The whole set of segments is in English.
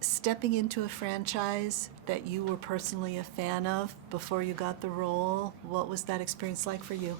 stepping into a franchise that you were personally a fan of before you got the role, what was that experience like for you?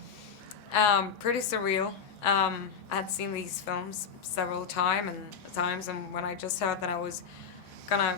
Pretty surreal. I had seen these films several times, and when I just heard that I was gonna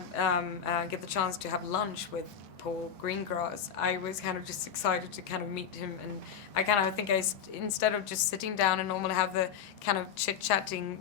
get the chance to have lunch with Paul Greengrass, I was kind of just excited to kind of meet him, and I kind of think instead of just sitting down and normally have the kind of chit-chatting,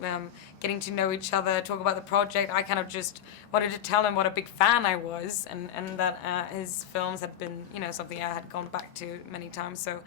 getting to know each other, talk about the project, I kind of just wanted to tell him what a big fan I was, and that his films had been, something I had gone back to many times. So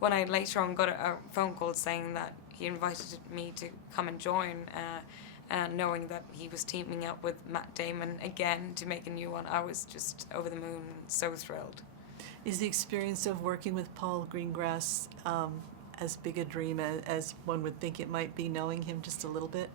when I later on got a phone call saying that he invited me to come and join, knowing that he was teaming up with Matt Damon again to make a new one, I was just over the moon, so thrilled. Is the experience of working with Paul Greengrass as big a dream as one would think it might be, knowing him just a little bit?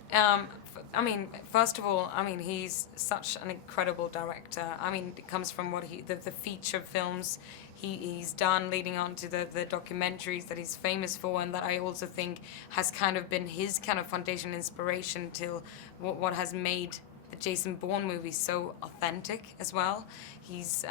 First of all, he's such an incredible director. It comes from the feature films he's done, leading on to the documentaries that he's famous for, and that I also think has kind of been his kind of foundation inspiration till what has made the Jason Bourne movies so authentic as well. He's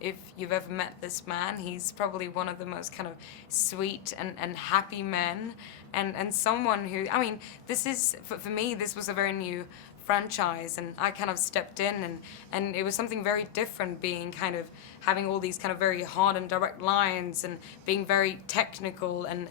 if you've ever met this man, he's probably one of the most kind of sweet and happy men, and someone who, this is, for me, this was a very new franchise, and I kind of stepped in, and it was something very different, being kind of having all these kind of very hard and direct lines, and being very technical, and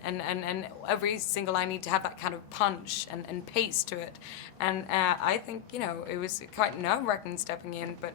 every single line need to have that kind of punch and pace to it. And I think, it was quite nerve-wracking stepping in, but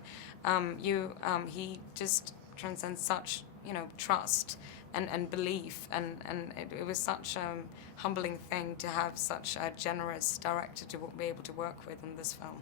he just transcends such, trust and belief, and it was such a humbling thing to have such a generous director to be able to work with in this film.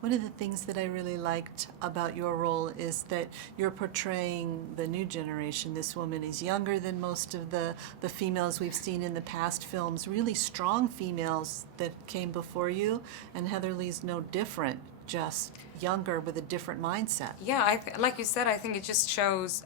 One of the things that I really liked about your role is that you're portraying the new generation. This woman is younger than most of the females we've seen in the past films, really strong females that came before you, and Heather Lee's no different, just younger with a different mindset. Yeah, like you said, I think it just shows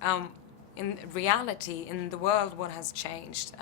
in reality, in the world, what has changed.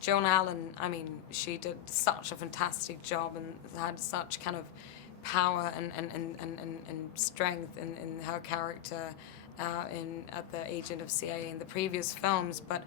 Joan Allen, she did such a fantastic job and had such kind of power and strength in her character at the agent of CIA in the previous films. But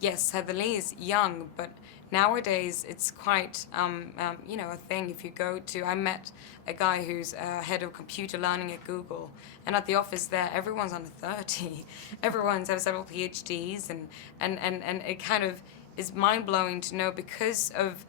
yes, Heather Lee is young, but nowadays it's quite a thing. If you go to, I met a guy who's head of computer learning at Google, and at the office there, everyone's under 30. Everyone's have several PhDs, and it kind of is mind blowing to know, because of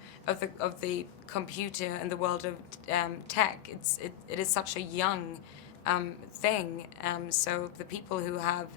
the computer and the world of tech. It is such a young thing. So the people who have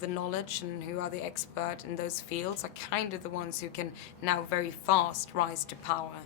the knowledge and who are the expert in those fields are kind of the ones who can now very fast rise to power.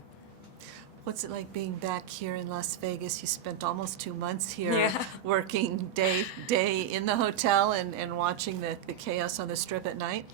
What's it like being back here in Las Vegas? You spent almost 2 months here, Yeah. working day in the hotel and watching the chaos on the Strip at night.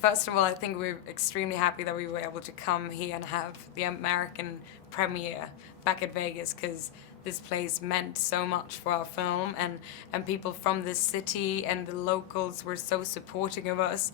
First of all, I think we're extremely happy that we were able to come here and have the American premiere back at Vegas, because this place meant so much for our film, and people from this city and the locals were so supporting of us,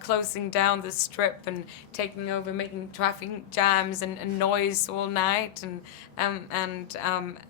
closing down the Strip and taking over, making traffic jams and noise all night, and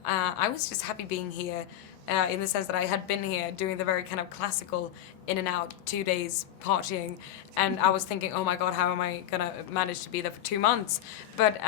I was just happy being here. In the sense that I had been here doing the very kind of classical in and out 2 days partying, and I was thinking, oh my God, how am I gonna manage to be there for 2 months? But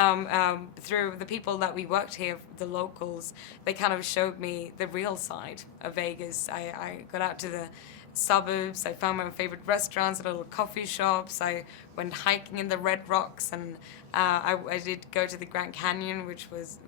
through the people that we worked here, the locals, they kind of showed me the real side of Vegas. I got out to the suburbs, I found my favorite restaurants, little coffee shops, I went hiking in the Red Rocks, and I did go to the Grand Canyon, which was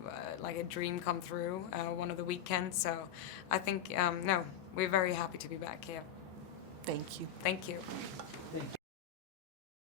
like a dream come true, one of the weekends. So I think, no, we're very happy to be back here. Thank you. Thank you.